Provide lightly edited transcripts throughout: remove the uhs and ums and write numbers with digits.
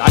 Yo,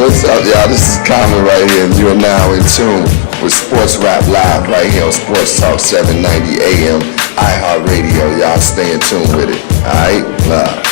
what's up, y'all? This is Common right here, and you are now in tune with Sports Rap Live right here on Sports Talk 790 AM, iHeartRadio. Y'all stay in tune with it. All right? Love.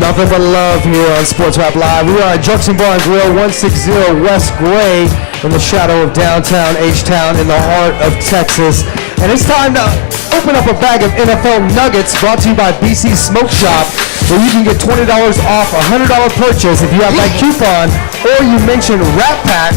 Nothing but love here on Sports Rap Live. We are at Junction Bar and Grill, 160 West Gray, in the shadow of downtown H-Town in the heart of Texas. And it's time to open up a bag of NFL nuggets brought to you by BC Smoke Shop, where you can get $20 off a $100 purchase if you have that coupon, or you mention Rat Pack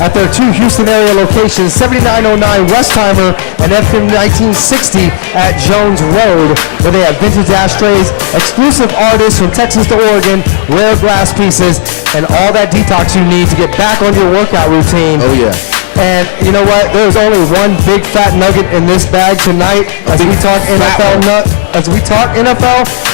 at their two Houston area locations, 7909 Westheimer and FM 1960 at Jones Road, where they have vintage ashtrays, exclusive artists from Texas to Oregon, rare glass pieces, and all that detox you need to get back on your workout routine. Oh yeah. And you know what? There's only one big fat nugget in this bag tonight as we talk NFL,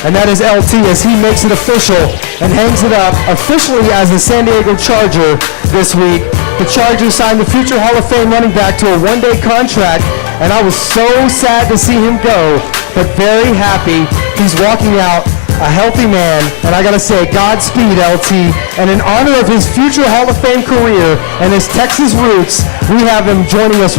and that is LT as he makes it official and hangs it up officially as the San Diego Charger this week. The Chargers signed the future Hall of Fame running back to a one-day contract, and I was so sad to see him go, but very happy he's walking out a healthy man, and I gotta say, Godspeed, LT. And in honor of his future Hall of Fame career and his Texas roots, we have him joining us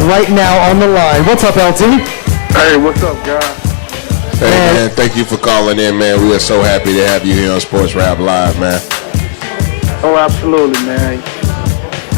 right now on the line. What's up, LT? Hey, what's up, guys? Hey, man, thank you for calling in, man. We are so happy to have you here on Sports Rap Live, man. Oh, absolutely, man.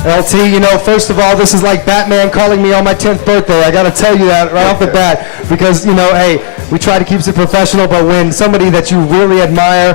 LT, you know, first of all, this is like Batman calling me on my 10th birthday. I got to tell you that right off the bat because, you know, hey, we try to keep it professional, but when somebody that you really admire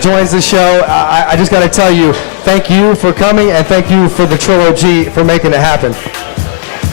joins the show, I just got to tell you, thank you for coming and thank you for the trilogy for making it happen.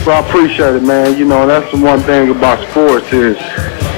Well, I appreciate it, man. You know, that's the one thing about sports is,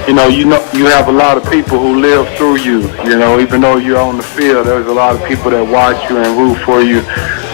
you know, you have a lot of people who live through you. You know, even though you're on the field, there's a lot of people that watch you and root for you.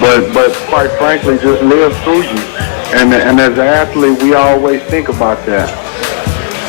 But quite frankly, just live through you. And as an athlete, we always think about that.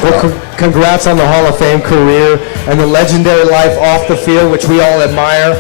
Well, congrats on the Hall of Fame career and the legendary life off the field, which we all admire.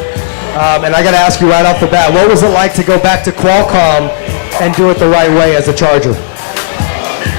And I got to ask you right off the bat, what was it like to go back to Qualcomm and do it the right way as a Charger?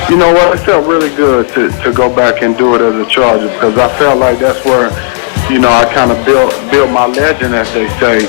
You know what? It felt really good to go back and do it as a Charger because I felt like that's where, you know, I kind of built my legend, as they say,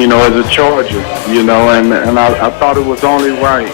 you know, as a Charger, you know, and I thought it was only right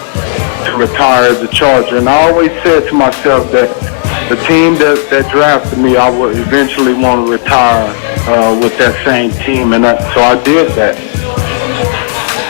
to retire as a Charger. And I always said to myself that the team that drafted me, I would eventually want to retire with that same team, and so I did that.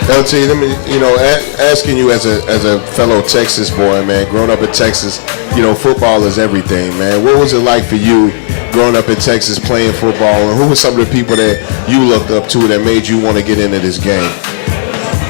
LT, let me, you know, asking you as a fellow Texas boy, man, growing up in Texas, you know, football is everything, man. What was it like for you growing up in Texas playing football, and who were some of the people that you looked up to that made you want to get into this game?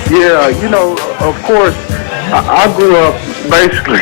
Yeah, you know, of course, I grew up basically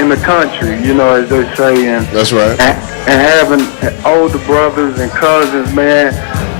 in the country, you know, as they say, and that's right. And having older brothers and cousins, man,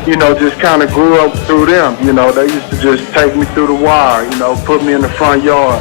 you know, just kind of grew up through them. You know, they used to just take me through the wire, you know, put me in the front yard,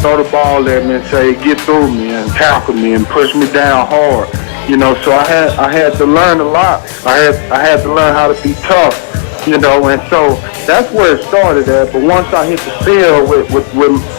throw the ball at me and say, get through me and tackle me and push me down hard. You know, so I had to learn a lot. I had to learn how to be tough, you know, and so that's where it started at. But once I hit the field with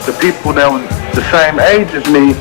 the people that was the same age as me,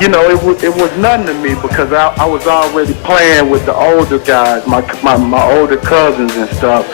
you know, it was nothing to me because I was already playing with the older guys, my older cousins and stuff.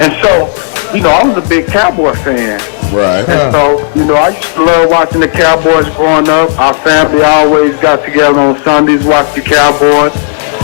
And so, you know, I was a big Cowboy fan. Right. And so, you know, I used to love watching the Cowboys growing up. Our family always got together on Sundays, watched the Cowboys.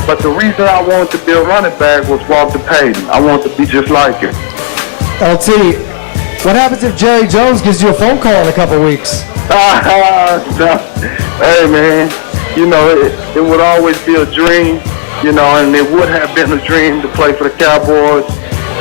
But the reason I wanted to be a running back was Walter Payton. I wanted to be just like him. LT, what happens if Jerry Jones gives you a phone call in a couple weeks? Hey, man, you know, it would always be a dream, you know, and it would have been a dream to play for the Cowboys,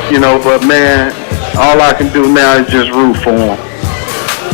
you know, but, man, all I can do now is just root for them.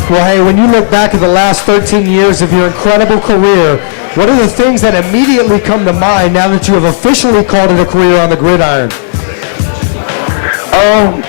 Well, hey, when you look back at the last 13 years of your incredible career, what are the things that immediately come to mind now that you have officially called it a career on the gridiron?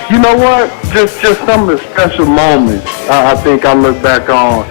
You know what? Just some of the special moments I think I look back on.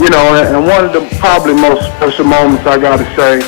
You know, and one of the probably most special moments I got to say,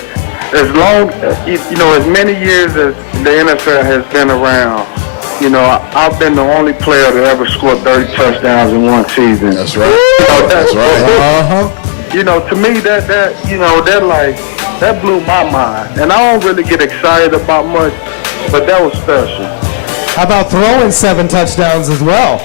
as long, you know, as many years as the NFL has been around, you know, I've been the only player to ever score 30 touchdowns in one season. That's right. You know, that's right. You know, to me, that blew my mind. And I don't really get excited about much, but that was special. How about throwing 7 touchdowns as well?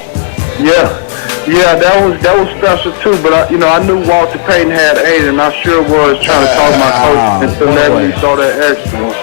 Yeah, that was special too. But I knew Walter Payton had 8, and I sure was trying to talk my coach into letting me throw that extra one.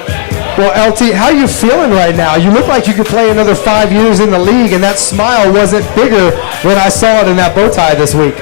Well, LT, how you feeling right now? You look like you could play another 5 years in the league, and that smile wasn't bigger when I saw it in that bow tie this week.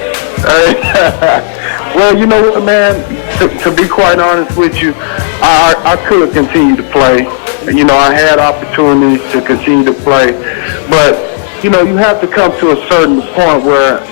Well, you know what, man? To be quite honest with you, I could continue to play. I had opportunities to continue to play, but you have to come to a certain point where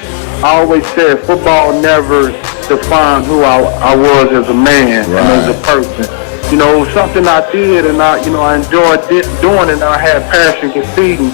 I always said football never defined who I was as a man and as a person. It was something I did, and I enjoyed doing it, and I had passion competing.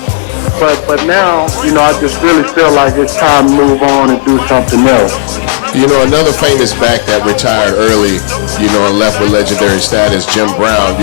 But now, I just really feel like it's time to move on and do something else. Another famous back that retired early, and left with legendary status, Jim Brown,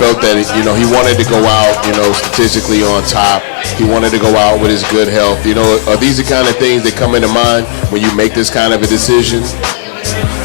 felt that, he wanted to go out, statistically on top. He wanted to go out with his good health. Are these the kind of things that come into mind when you make this kind of a decision?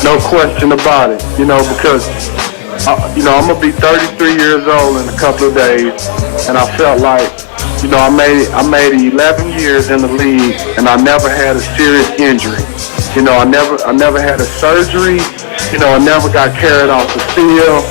No question about it, because, I'm going to be 33 years old in a couple of days, and I felt like, I made 11 years in the league, and I never had a serious injury. I never had a surgery. I never got carried off the field.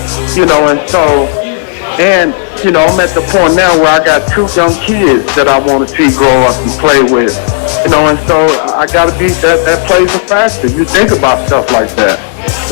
I'm at the point now where I got 2 young kids that I want to see grow up and play with. And so I got to be that plays a factor. You think about stuff like that.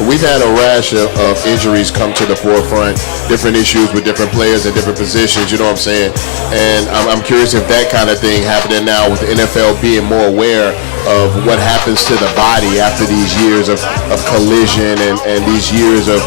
We've had a rash of injuries come to the forefront, different issues with different players at different positions, you know what I'm saying? And I'm curious if that kind of thing happening now with the NFL being more aware of what happens to the body after these years of collision and these years of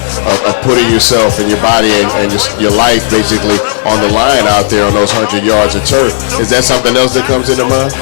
putting yourself and your body and just your life basically on the line out there on those 100 yards of turf. Is that something else that comes into mind?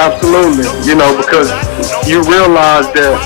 Absolutely, because you realize that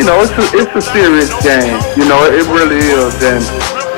it's a serious game. It really is,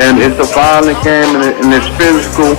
and it's a violent game, and it's physical.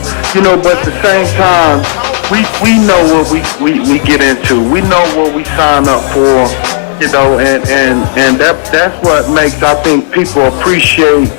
But at the same time, we know what we get into. We know what we sign up for. And that's what makes, I think, people appreciate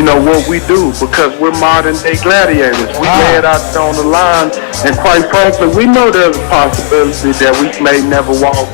what we do, because we're modern day gladiators. We lay it out there on the line, and quite frankly, we know there's a possibility that we may never walk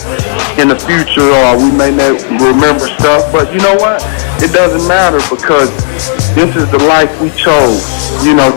in the future, or we may not remember stuff, but you know what? It doesn't matter, because this is the life we chose.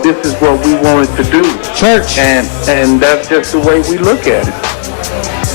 This is what we wanted to do. Church. And that's just the way we look at it.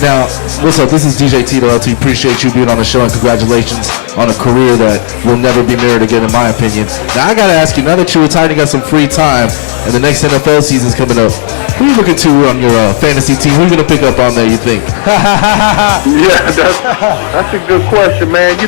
Now, what's up? This is DJ Tito LT. Appreciate you being on the show, and congratulations on a career that will never be mirrored again, in my opinion. Now, I got to ask you, now that you're retired and got some free time, and the next NFL season's coming up, who are you looking to on your fantasy team? Who are you going to pick up on there, you think? Yeah, that's a good question, man.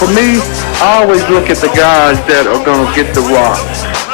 For me, I always look at the guys that are going to get the rock.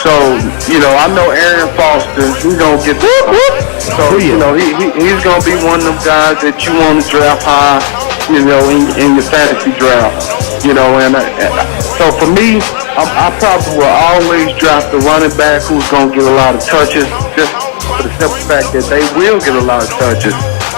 So, I know Aaron Foster, he's going to get the rock. So, he's going to be one of them guys that you want to draft high, in your fantasy draft. So for me, I probably will always draft the running back who's going to get a lot of touches, just for the simple fact that they will get a lot of touches.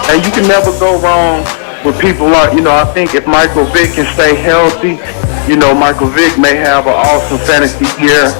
And you can never go wrong with people like, I think if Michael Vick can stay healthy, Michael Vick may have an awesome fantasy year,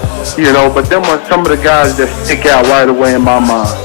but them are some of the guys that stick out right away in my mind.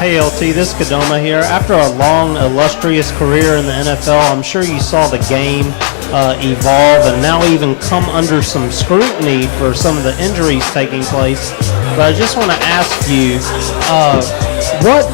Hey LT, this is Kadoma here. After a long, illustrious career in the NFL, I'm sure you saw the game evolve and now even come under some scrutiny for some of the injuries taking place. But I just want to ask you, what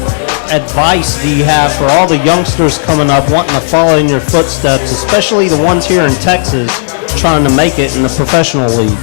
advice do you have for all the youngsters coming up wanting to follow in your footsteps, especially the ones here in Texas trying to make it in the professional league?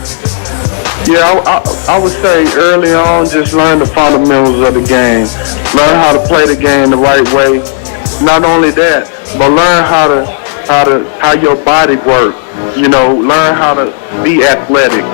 Yeah, I would say early on, just learn the fundamentals of the game. Learn how to play the game the right way. Not only that, but learn how your body works. Learn how to be athletic.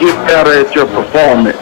Get better at your performance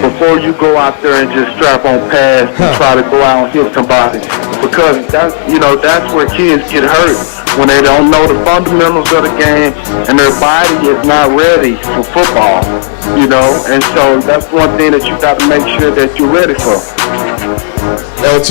before you go out there and just strap on pass and try to go out and hit somebody. Because that's where kids get hurt, when they don't know the fundamentals of the game and their body is not ready for football. And so that's one thing that you got to make sure that you're ready for. LT,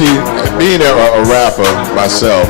being a rapper myself,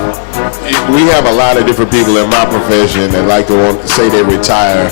we have a lot of different people in my profession that like to say they retire,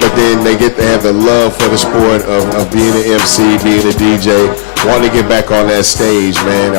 but then they get to have the love for the sport of being an MC, being a DJ. wanting to get back on that stage, man.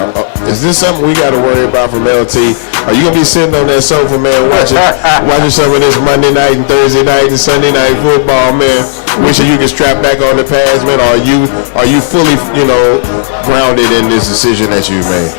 Is this something we got to worry about from LT? Are you gonna be sitting on that sofa, man, watching some of this Monday night and Thursday night and Sunday night football, man? Wishing you could strap back on the pads, man. Are you fully, grounded in this decision that you made?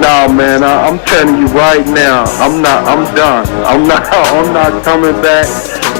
No, man, I'm telling you right now, I'm done. I'm not coming back.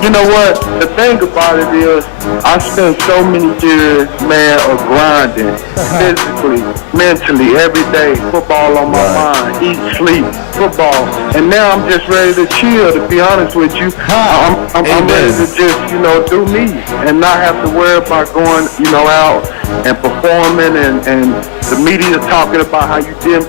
You know what? The thing about it is, I spent so many years, man, of grinding, physically, mentally, every day, football on my mind, eat, sleep, football, and now I'm just ready to chill. To be honest with you, I'm ready to just, do me and not have to worry about going, out and performing and the media talking about how you didn't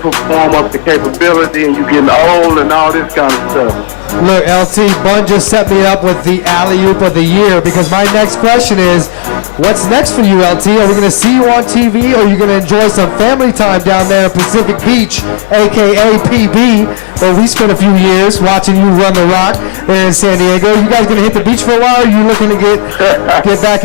perform up to capability and you getting old and all this kind of stuff. Look, LT, Bun just set me up with the alley-oop of the year because my next question is, what's next for you, LT? Are we going to see you on TV or are you going to enjoy some family time down there in Pacific Beach, a.k.a. PB, where we spent a few years watching you run the rock there in San Diego? You guys going to hit the beach for a while or are you looking to get back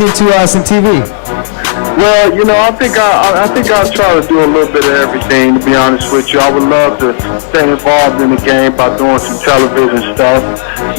into some TV? Well, I think I'll try to do a little bit of everything, to be honest with you. I would love to stay involved in the game by doing some television stuff,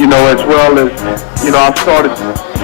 as well as, I started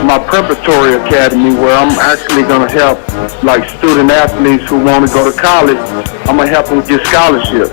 my preparatory academy where I'm actually going to help, like, student athletes who want to go to college. I'm going to help them get scholarships.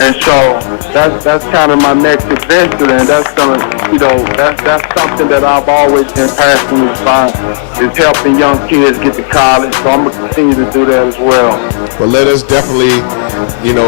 And so that's kind of my next adventure, and that's going to, that's something that I've always been passionate about, is helping young kids get to college. So I'm going to continue to do that as well. But let us definitely,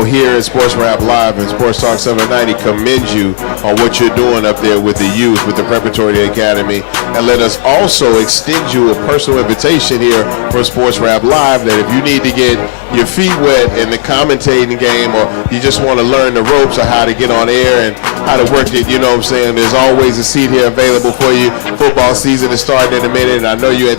here at Sports Rap Live and Sports Talk 790 commend you on what you're doing up there with the youth, with the Preparatory Academy. And let us also extend you a personal invitation here for Sports Rap Live that if you need to get your feet wet in the commentating game or you just want to learn the ropes of how to get on air and how to work it, there's always a seat here available for you. Football season is starting in a minute, and I know you're in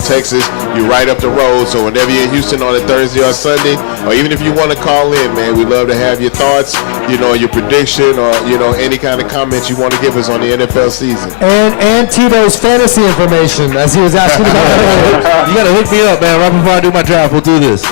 Texas. You're right up the road, so whenever you're in Houston on a Thursday or Sunday, or even if you want to call in, man, we'd love to have your thoughts, your prediction, or, any kind of comments you want to give us on the NFL season. And Tito's fantasy information, as he was asking about. You got to hook me up, man. Right before I do my draft, we'll do this.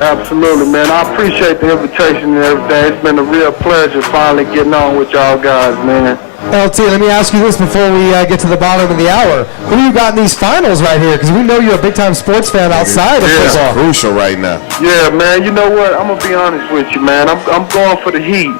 Absolutely, man. I appreciate the invitation and everything. It's been a real pleasure finally getting on with y'all guys, man. LT, let me ask you this before we get to the bottom of the hour. Who do you got in these finals right here? Because we know you're a big-time sports fan outside of football. It's crucial right now. Yeah, man. You know what? I'm going to be honest with you, man. I'm going for the Heat.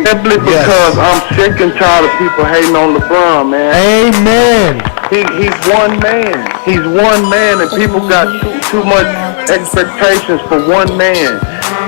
Simply because I'm sick and tired of people hating on LeBron, man. Amen. He's one man. He's one man, and people got too much expectations for one man.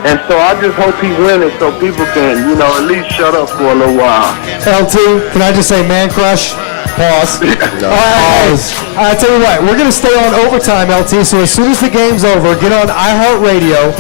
And so I just hope he wins it so people can, at least shut up for a little while. LT, can I just say man crush? Pause. No. All right, Pause. I tell you what, we're going to stay on overtime, LT, so as soon as the game's over, get on iHeartRadio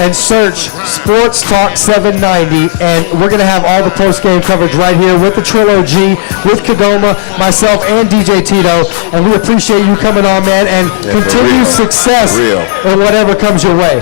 and search Sports Talk 790, and we're going to have all the post-game coverage right here with the Trilogy, with Kadoma, myself, and DJ Tito, and we appreciate you coming on, man, and continued success in whatever comes your way.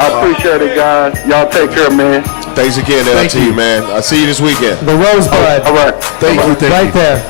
I appreciate it, guys. Y'all take care, man. Thanks again, LT, man. I'll see you this weekend. The Rosebud. All right. Thank you. Right there.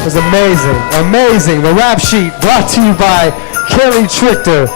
It was amazing. Amazing. The Rap Sheet brought to you by Kerry Trichter.